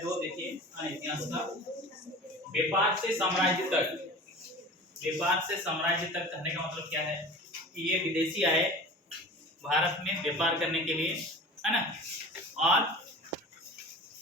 दो देखिए इतिहास का। व्यापार से साम्राज्य तक, व्यापार से साम्राज्य तक कहने का मतलब क्या है कि ये विदेशी आए भारत में व्यापार करने के लिए, है ना, और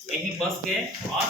यहीं बस गए और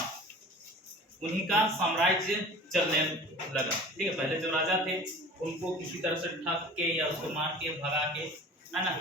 उन्हीं का साम्राज्य चलने लगा। ठीक है, पहले जो राजा थे उनको किसी तरह से ठग के या उसको मार के भगा के, है ना,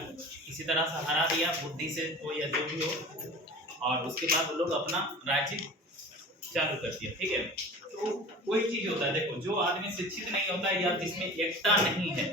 किसी तरह से हरा दिया बुद्धि से हो या जो भी हो, और उसके बाद वो लोग अपना राज्य चालू कर दिया। ठीक है, तो कोई चीज होता है, देखो जो आदमी शिक्षित नहीं होता है या जिसमें एकता नहीं है,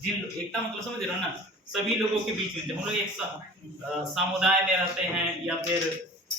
जिन एकता मतलब समझ रहे हो ना, सभी लोगों के बीच में हम लोग एक समुदाय में रहते हैं या फिर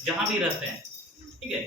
जहाँ भी रहते हैं, ठीक है,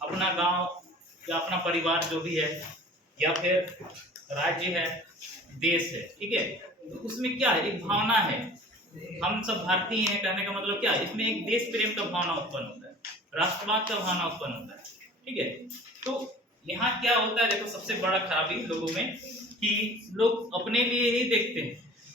अपना गांव या अपना परिवार जो भी है या फिर राज्य है, देश है, ठीक है, तो उसमें क्या है, एक भावना है, हम सब भारतीय हैं कहने का मतलब क्या है, इसमें एक देश प्रेम का भावना उत्पन्न होता है, राष्ट्रवाद का भावना उत्पन्न होता है। ठीक है, तो यहाँ क्या होता है, देखो सबसे बड़ा खराबी लोगों में कि लोग अपने लिए ही देखते हैं,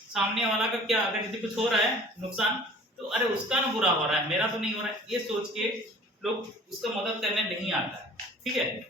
सामने वाला का क्या, अगर यदि कुछ हो रहा है नुकसान तो अरे उसका ना बुरा हो रहा है, मेरा तो नहीं हो रहा है, ये सोच के लोग उसका मदद करने नहीं आता है। ठीक है,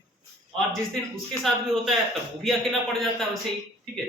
और जिस दिन उसके साथ भी होता है तब वो भी अकेला पड़ जाता है वैसे ही। ठीक है,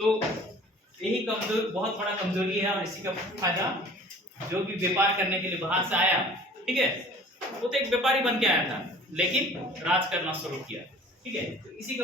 तो यही कमजोर, बहुत बड़ा कमजोरी है, और इसी का फायदा जो भी व्यापार करने के लिए बाहर से आया, ठीक है, वो तो एक व्यापारी बन के आया था लेकिन राज करना शुरू किया। ठीक है, तो इसी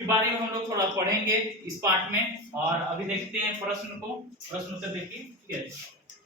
के बारे में हम लोग थोड़ा पढ़ेंगे इस पार्ट में, और अभी देखते हैं प्रश्न को, प्रश्न उत्तर देखिए। ठीक है,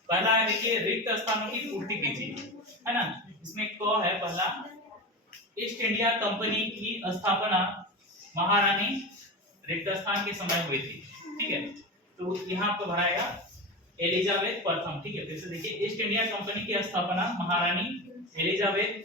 पहला है देखिए, रिक्त स्थानों की पूर्ति कीजिए, है ना, इसमें क है पहला, ईस्ट इंडिया कंपनी की स्थापना महारानी रिक्त स्थान के समय हुई थी। ठीक है, तो यहाँ पर भराएगा एलिजाबेथ प्रथम। ठीक है, फिर से देखिए, ईस्ट इंडिया कंपनी की स्थापना महारानी एलिजाबेथ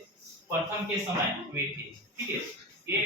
प्रथम के समय हुई थी। ठीक है, ये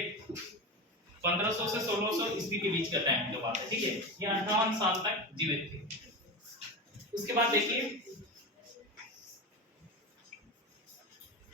1500 से 1600 ईस्वी के बीच का टाइम की बात है। ठीक है, ये 58 साल तक जीवित थे। उसके बाद देखिए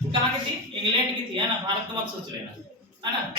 कहाँ की थी, इंग्लैंड की थी, है ना, भारत का मत सोच लेना, है ना,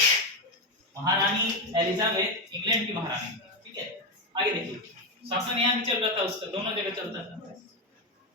महारानी एलिजाबेथ इंग्लैंड की महारानी। ठीक है, आगे देखिए, शासन यहाँ भी चल रहा था उसका, दोनों जगह चलता था।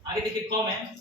आगे देखिए, कॉम है,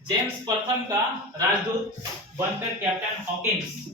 जेम्स प्रथम का राजदूत बनकर कैप्टन हॉकिंस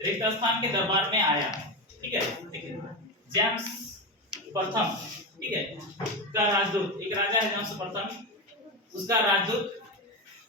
रिक्त स्थान के दरबार में आया। ठीक है, देखिए जेम्स प्रथम, ठीक है, का राजदूत, एक राजा है जेम्स प्रथम, उसका राजदूत,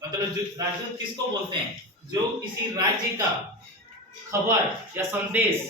मतलब जो राजदूत किसको बोलते हैं, जो किसी राज्य का खबर या संदेश,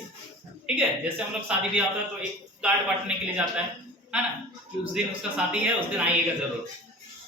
ठीक है, जैसे हम लोग शादी ब्याह होता है तो एक कार्ड बांटने के लिए जाता है ना, कि उस दिन उसका शादी है, उस दिन आइएगा जरूर।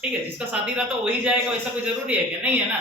ठीक है, जिसका शादी रहता है वही जाएगा, वैसा कोई जरूरी है क्या, नहीं है ना,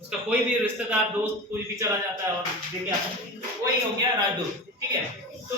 उसका कोई भी रिश्तेदार दोस्त कोई भी चला जाता है और देखे आता है, वही हो गया राजदूत। ठीक है, तो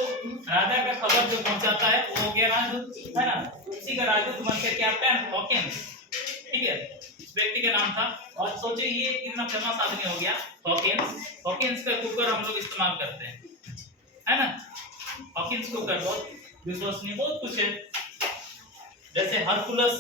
राजा का खबर जो पहुंचाता है वो हो गया राजदूत, है ना, उसी का राजदूत बनकर कैप्टन हॉकिंस, ठीक है, इस व्यक्ति का नाम था। और सोचिए ये कितना फेमस आदमी हो गया हॉकिंस, हॉकिंस का कुकर हम लोग इस्तेमाल करते हैं, है ना, हॉकिंस कुकर बहुत विश्वसनीय, बहुत कुछ है, जैसे हरकुलस,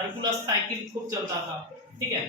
हरकुलस साइकिल खूब चलता था। ठीक है,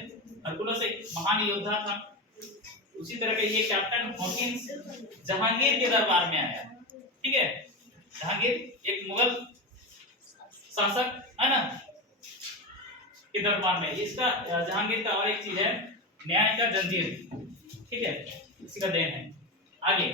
हरकुलस एक महान योद्धा था, उसी तरह का ये कैप्टन हॉकिंस जहांगीर के दरबार में आया। ठीक है, जहांगीर एक मुगल शासक, है ना, के दरबार में, इसका जहांगीर का और एक चीज है, न्याय का जंजीर। ठीक है, इसी का देन है। आगे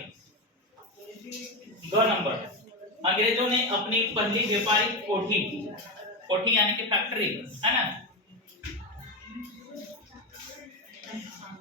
2 नंबर, अंग्रेजों ने अपनी पहली व्यापारिक कोठी, कोठी यानी कि फैक्ट्री, है ना,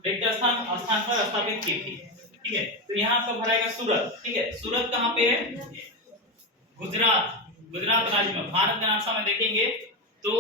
स्थान पर स्थापित की थी। ठीक है, तो यहाँ पर भराएगा सूरत। ठीक है, सूरत कहाँ पे है, गुजरात, गुजरात राज्य में। भारत का नक्शा में देखेंगे तो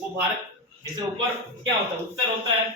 वो भारत जैसे ऊपर क्या होता है, उत्तर होता है,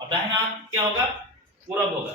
और दाहिना हाथ क्या होगा, पूरब होगा।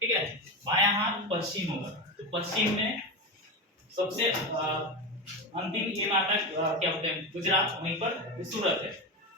ठीक है, बायां हाथ पश्चिम होगा, तो पश्चिम में सबसे अंतिम ये नाटक क्या होते हैं, गुजरात, वहीं पर सूरत है।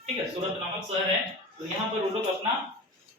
ठीक है, सूरत नामक शहर है, तो यहाँ पर वो लोग अपना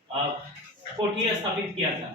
कोठी स्थापित किया था।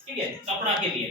ठीक है, कपड़ा के लिए,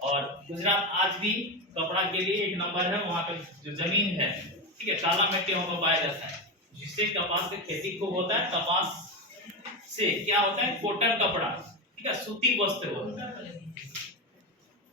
और गुजरात आज भी कपड़ा के लिए एक नंबर है, वहाँ पे जो जमीन है, ठीक है, काला मिट्टी वहाँ पर पाया जाता है, जिससे कपास की खेती खूब होता है, कपास से क्या होता है, कॉटन कपड़ा, ठीक है, सूती वस्त्र होता है।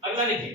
अगला देखिए,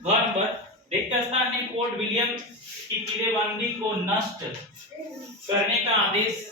घर नंबर, रेगिस्तान ने फोर्ट विलियम की किलेबंदी को नष्ट करने का आदेश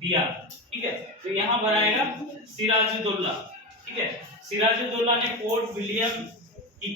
दिया। ठीक है, तो यहाँ पर आएगा सिराजुद्दौला। ठीक है, सिराजुद्दौला ने फोर्ट विलियम की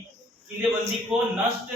किलेबंदी को नष्ट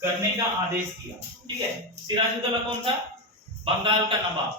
करने का आदेश दिया। ठीक है, सिराजुद्दौला कौन था? बंगाल का नवाब।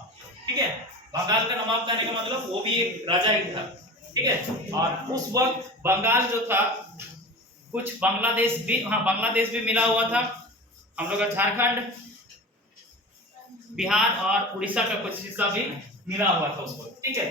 ठीक है, बंगाल का नवाब कहने का मतलब वो भी एक राजा ही था। ठीक है, और उस वक्त बंगाल जो था, कुछ बांग्लादेश भी, हाँ बांग्लादेश भी मिला हुआ था, हम लोग का झारखंड, बिहार और उड़ीसा का कुछ हिस्सा भी मिला हुआ था उसको। ठीक है,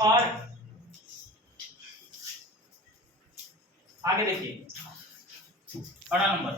और आगे देखिए 18 नंबर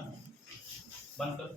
बंद कर,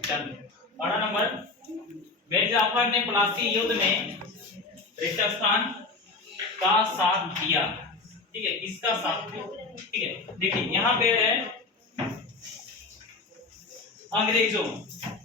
चलिए 18 नंबर, मीर जाफर ने प्लासी युद्ध में राजस्थान का साथ दिया। ठीक है, किसका साथ दिया? ठीक है, देखिए यहाँ पे है अंग्रेजों।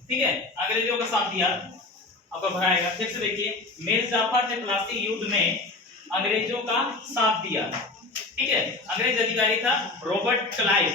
ठीक है, अंग्रेजों का साथ दिया, आपका भराएगा। फिर से देखिए, मीर जाफर ने प्लासी युद्ध में अंग्रेजों का साथ दिया। ठीक है, अंग्रेज अधिकारी था रॉबर्ट क्लाइव।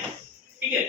ठीक है,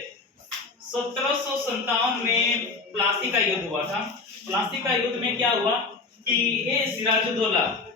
1757 में प्लासी का युद्ध हुआ था। प्लासी का युद्ध में क्या हुआ कि ये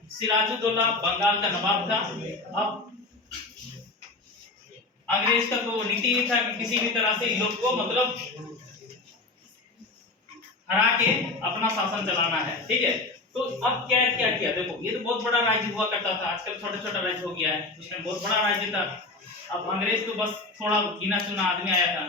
सिराजुद्दौला बंगाल का नवाब था। अब अंग्रेज का तो नीति ही था कि किसी भी तरह से इन लोग को मतलब हरा के अपना शासन चलाना है। ठीक है, तो अब क्या किया, देखो ये तो बहुत बड़ा राज्य हुआ करता था, आजकल छोटा छोटा राज्य हो गया है, उसमें बहुत बड़ा राज्य था। अब अंग्रेज तो बस थोड़ा गिना चुना आदमी आया था,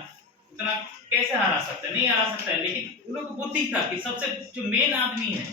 उतना कैसे हरा सकता है? नहीं हरा सकता है, लेकिन उन लोग को बुद्धि था कि सबसे जो मेन आदमी है,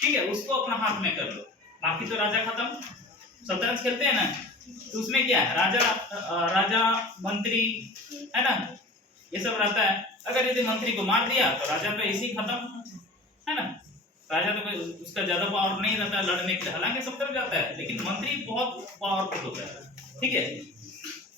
ठीक है, उसको अपना हाथ में कर लो, बाकी तो राजा खत्म। शतरंज खेलते हैं ना, तो उसमें क्या है, राजा मंत्री है ना, ये सब रहता है। अगर यदि मंत्री को मार दिया तो राजा तो ऐसे ही खत्म, है ना। राजा तो कोई उसका ज्यादा पावर नहीं रहता है लड़ने के लिए, हालांकि सब तरफ जाता है, लेकिन मंत्री बहुत पावरफुल होता है। ठीक है,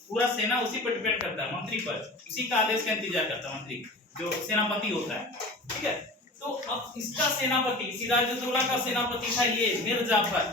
पूरा सेना उसी पर डिपेंड करता है, मंत्री पर, उसी का आदेश का इंतजार करता है मंत्री, जो सेनापति होता है। ठीक है, तो अब इसका सेनापति, सिराजुद्दौला का सेनापति था ये मीर जाफर।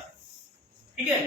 ठीक है,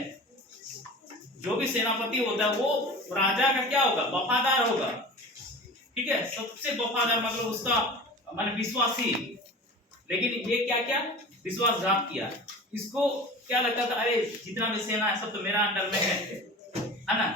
जो भी सेनापति होता है वो राजा का क्या होगा, वफादार होगा। ठीक है, सबसे वफादार मतलब उसका मान विश्वासी। लेकिन ये क्या विश्वासघात किया। इसको क्या लगता था, अरे जितना भी सेना है सब तो मेरा अंडर में है ना।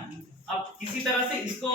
अब किसी तरह से इसको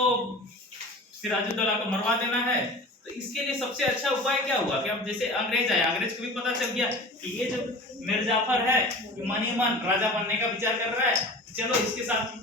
सिराजुद्दौला को मरवा देना है, तो इसके लिए सबसे अच्छा उपाय क्या हुआ कि अब जैसे अंग्रेज आया, अंग्रेज को भी पता चल गया कि ये जो मीर जाफर है मन ही मन राजा बनने का विचार कर रहा है, चलो इसके साथ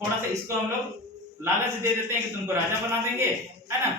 थोड़ा सा इसको हम लोग लालच दे देते हैं कि तुमको राजा बना देंगे, है ना।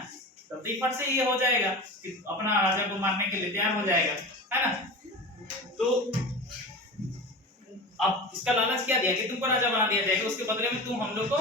तब तो फट से ये हो जाएगा कि अपना राजा को मारने के लिए तैयार हो जाएगा, है ना। तो अब इसका लालच क्या दिया कि तुमको राजा बना दिया जाएगा, उसके बदले में तुम हम लोग को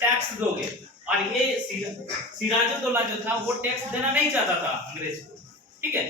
टैक्स दोगे। और ये सिराजुद्दौला जो था वो टैक्स देना नहीं चाहता था अंग्रेज को। ठीक है,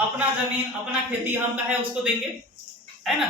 अपना जमीन अपना खेती हम का है उसको देंगे, है ना।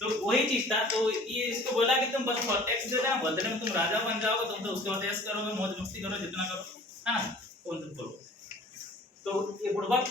तो वही चीज था, तो ये इसको बोला कि तुम बस टैक्स दे देना, बदले में तुम राजा बन जाओगे, तुम तो उसके बाद ऐश करोगे, मौज मस्ती करो, जितना करो, है ना, कौन तुम करो। तो ये बुड़बक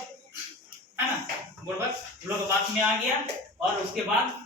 है ना, बुड़बक लोग बात में आ गया। और उसके बाद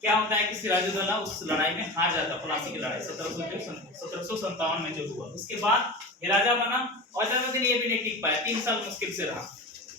क्या होता है कि सिराजुद्दौला उस लड़ाई में हार जाता, प्लासी की लड़ाई 1757 में जो हुआ। उसके बाद ये राजा बना और ज्यादा दिन ये भी नहीं टिक पाया, 3 साल मुश्किल से रहा।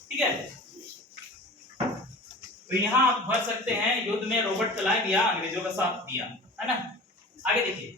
ठीक है, तो यहाँ आप भर सकते हैं, युद्ध में रॉबर्ट क्लाइव या अंग्रेजों का साथ दिया, है ना। आगे देखिए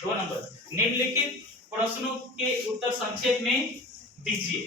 2 नंबर, निम्नलिखित प्रश्नों के उत्तर संक्षेप में दीजिए।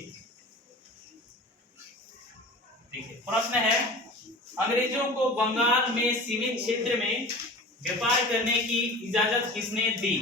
देखिए प्रश्न है, अंग्रेजों को बंगाल में सीमित क्षेत्र में व्यापार करने की इजाजत किसने दी?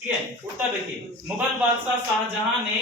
ठीक है, उत्तर देखिए, मुगल बादशाह शाहजहां ने।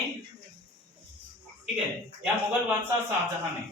ठीक है, या मुगल बादशाह शाहजहां ने।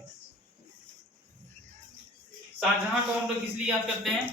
शाहजहां को हम लोग किस लिए याद करते हैं?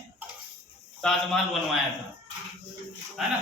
ताजमहल बनवाया था, है ना।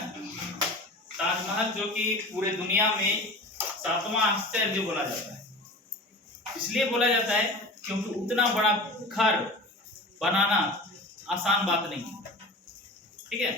ताजमहल जो कि पूरे दुनिया में 7वां आश्चर्य बोला जाता है, इसलिए बोला जाता है क्योंकि उतना बड़ा घर बनाना आसान बात नहीं है। ठीक है,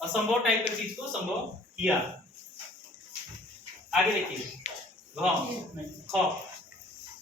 असंभव टाइप की चीज को संभव किया। आगे देखिए,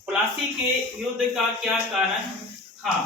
प्लासी के युद्ध का क्या कारण था?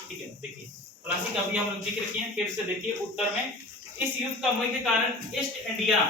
ठीक है, देखिए प्लासी का भी हम लोग जिक्र किए, फिर से देखिए उत्तर में, इस युद्ध का मुख्य कारण ईस्ट इंडिया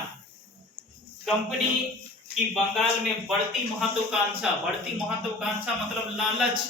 कंपनी कि बंगाल में बढ़ती महत्वाकांक्षा मतलब लालच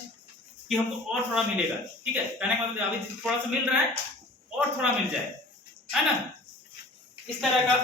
कि हमको और थोड़ा मिलेगा, ठीक है, कहने का मतलब अभी थोड़ा सा मिल रहा है और थोड़ा मिल जाए, है ना, इस तरह का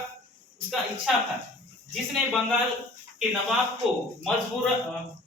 उसका इच्छा था, जिसने बंगाल के नवाब को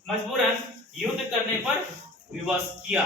मजबूरन युद्ध करने पर विवश किया।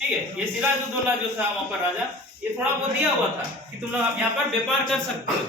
ठीक है, ये सिराजुद्दौला जो था वहां पर राजा, ये थोड़ा बहुत दिया हुआ था कि तुम लोग यहाँ पर व्यापार कर सकते हो,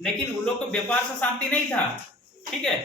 लेकिन उन लोग को व्यापार से शांति नहीं था। ठीक है,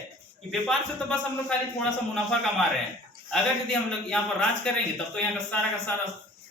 कि व्यापार से तो बस हम लोग खाली थोड़ा सा मुनाफा कमा रहे हैं, अगर यदि हम लोग यहाँ पर राज करेंगे तब तो यहाँ का सारा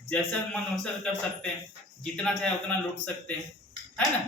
जैसा मन वैसा कर सकते हैं, जितना चाहे उतना लूट सकते हैं, है ना।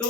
तो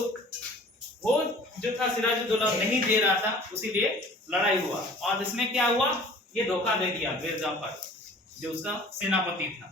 वो जो था सिराजुद्दौला नहीं दे रहा था, उसीलिए लड़ाई हुआ, और इसमें क्या हुआ, ये धोखा दे दिया मीर जाफर जो उसका सेनापति था।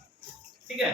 ठीक है,